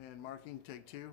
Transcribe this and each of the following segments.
And marking, take two.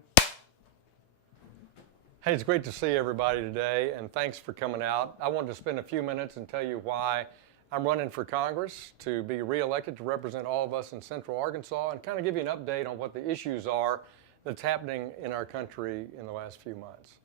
Hey, it's great to see everybody today, and thanks for coming out. I wanted to spend a few minutes and tell you why I'm running for Congress to be reelected to represent all of us in Central Arkansas and kind of give you an update on what the issues are that's happening in our country in the last few months.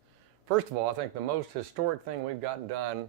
First of all, I think the most historic thing we've gotten done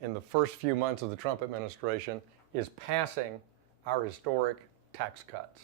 in the first few months of the Trump administration is passing our historic tax cuts.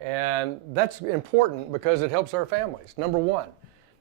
And that's important because it helps our families. Number one,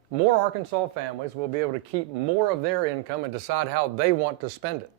more Arkansas families will be able to keep more of their income and decide how they want to spend it.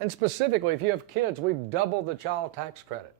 And specifically, if you have kids, we've doubled the child tax credit.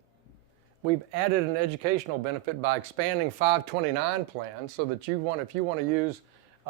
We've added an educational benefit by expanding 529 plans so that if you want to use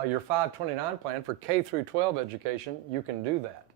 your 529 plan for K through 12 education, you can do that.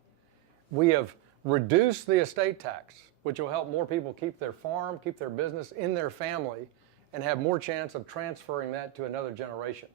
We have reduced the estate tax, which will help more people keep their farm, keep their business in their family, and have more chance of transferring that to another generation.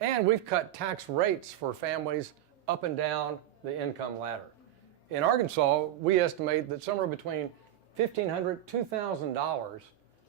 And we've cut tax rates for families up and down the income ladder. In Arkansas, we estimate that somewhere between $1,500, $2,000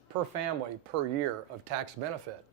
per family per year of tax benefit.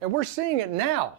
And we're seeing it now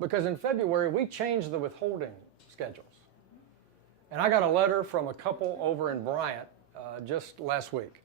because in February, we changed the withholding schedules. And I got a letter from a couple over in Bryant just last week.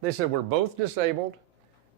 They said, we're both disabled,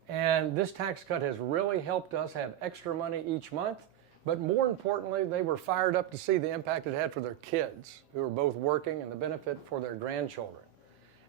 and this tax cut has really helped us have extra money each month. But more importantly, they were fired up to see the impact it had for their kids who are both working and the benefit for their grandchildren.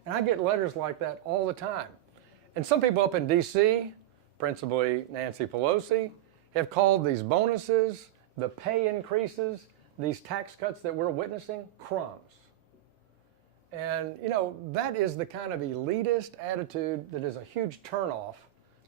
And I get letters like that all the time. And some people up in D.C., principally Nancy Pelosi, have called these bonuses, the pay increases, these tax cuts that we're witnessing, crumbs. And, you know, that is the kind of elitist attitude that is a huge turnoff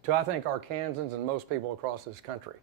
to, I think, Arkansans and most people across this country.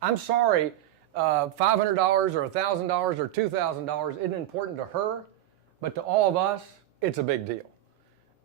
I'm sorry, $500 or $1,000 or $2,000 isn't important to her, but to all of us, it's a big deal.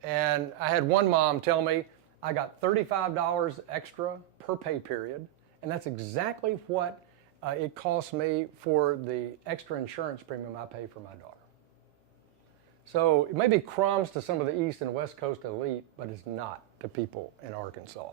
And I had one mom tell me, I got $35 extra per pay period, and that's exactly what it costs me for the extra insurance premium I pay for my daughter. So it may be crumbs to some of the East and West Coast elite, but it's not to people in Arkansas.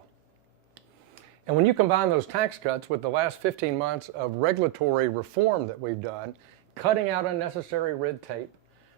And when you combine those tax cuts with the last 15 months of regulatory reform that we've done, cutting out unnecessary red tape,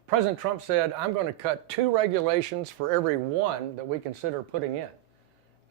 President Trump said, I'm going to cut 2 regulations for every one that we consider putting in.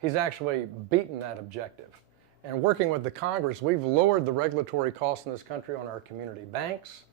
He's actually beaten that objective. And working with the Congress, we've lowered the regulatory costs in this country on our community banks,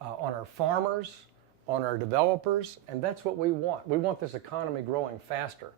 on our farmers, on our developers, and that's what we want. We want this economy growing faster.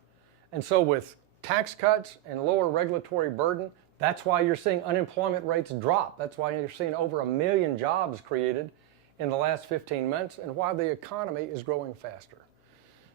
And so with tax cuts and lower regulatory burden, that's why you're seeing unemployment rates drop. That's why you're seeing over 1 million jobs created in the last 15 months and why the economy is growing faster.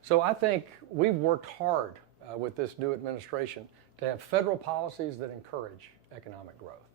So I think we've worked hard with this new administration to have federal policies that encourage economic growth.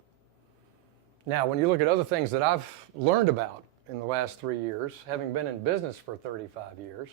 Now, when you look at other things that I've learned about in the last 3 years, having been in business for 35 years,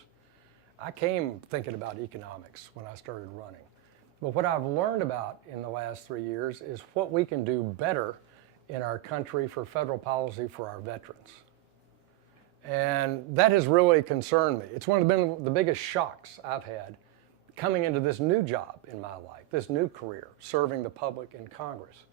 I came thinking about economics when I started running. But what I've learned about in the last 3 years is what we can do better in our country for federal policy for our veterans. And that has really concerned me. It's one of the biggest shocks I've had coming into this new job in my life, this new career, serving the public in Congress.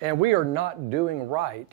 And we are not doing right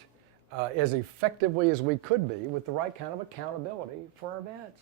as effectively as we could be with the right kind of accountability for our vets.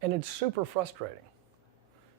And it's super frustrating.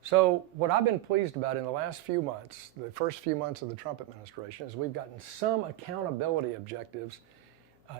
So what I've been pleased about in the last few months, the first few months of the Trump administration, is we've gotten some accountability objectives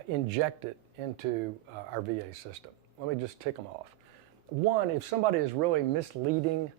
injected into our VA system. Let me just tick them off. One, if somebody is really misleading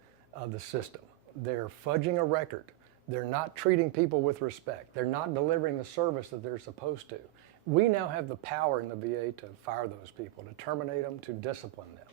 the system, they're fudging a record, they're not treating people with respect, they're not delivering the service that they're supposed to, we now have the power in the VA to fire those people, to terminate them, to discipline them.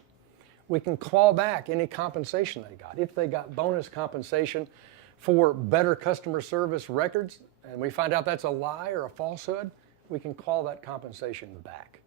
We can claw back any compensation they got. If they got bonus compensation for better customer service records, and we find out that's a lie or a falsehood, we can call that compensation back.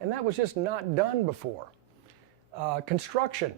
And that was just not done before. Construction.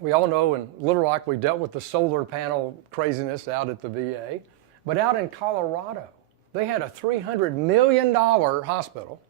We all know in Little Rock we dealt with the solar panel craziness out at the VA, but out in Colorado, they had a $300 million hospital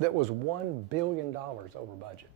that was $1 billion over budget.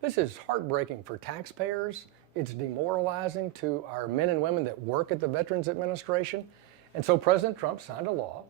This is heartbreaking for taxpayers. It's demoralizing to our men and women that work at the Veterans Administration. And so President Trump signed a law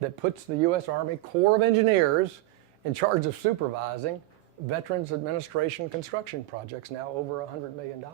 that puts the U.S. Army Corps of Engineers in charge of supervising Veterans Administration construction projects now over $100 million.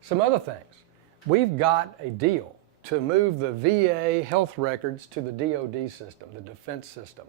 Some other things. We've got a deal to move the VA health records to the DoD system, the defense system.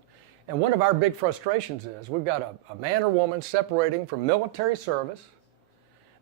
And one of our big frustrations is we've got a man or woman separating from military service.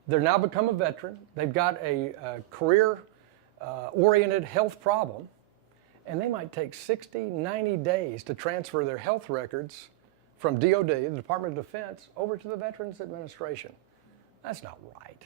They're now become a veteran. They've got a career-oriented health problem, and they might take 60, 90 days to transfer their health records from DoD, the Department of Defense, over to the Veterans Administration. That's not right.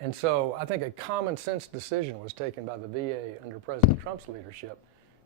And so I think a common sense decision was taken by the VA under President Trump's leadership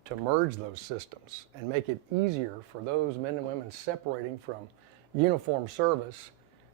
to merge those systems and make it easier for those men and women separating from uniformed service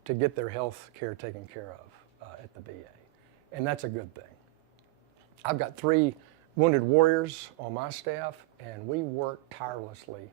to get their health care taken care of at the VA. And that's a good thing. I've got 3 wounded warriors on my staff, and we work tirelessly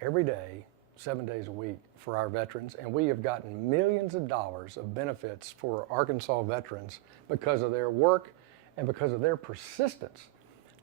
every day, 7 days a week for our veterans, and we have gotten millions of dollars of benefits for Arkansas veterans because of their work and because of their persistence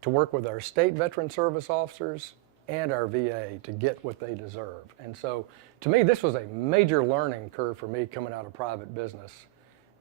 to work with our state veteran service officers and our VA to get what they deserve. And so, to me, this was a major learning curve for me coming out of private business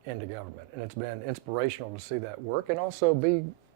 into government. And it's been inspirational to see that work and also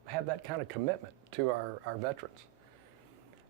have that kind of commitment to our veterans.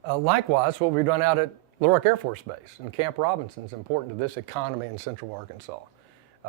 Likewise, what we've done out at Little Rock Air Force Base and Camp Robinson is important to this economy in Central Arkansas.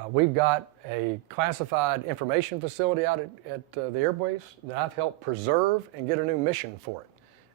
We've got a classified information facility out at the Air Base that I've helped preserve and get a new mission for it.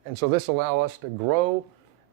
And so this allows us to grow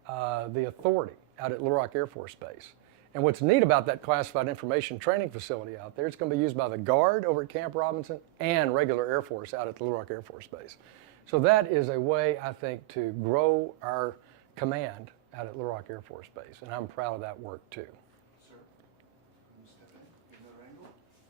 the authority out at Little Rock Air Force Base. And what's neat about that classified information training facility out there, it's going to be used by the Guard over at Camp Robinson and regular Air Force out at the Little Rock Air Force Base. So that is a way, I think, to grow our command out at Little Rock Air Force Base. And I'm proud of that work, too. Sir, can you step in another angle?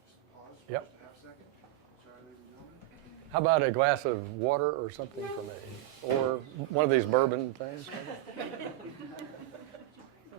Just pause for Yep. just a half second. Sorry, ladies and gentlemen. How about a glass of water or something for me? Or one of these bourbon things?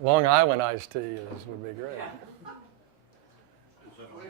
Long Island iced tea would be great. Wait,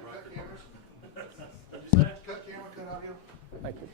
cut cameras. Cut camera, cut audio. Thank you.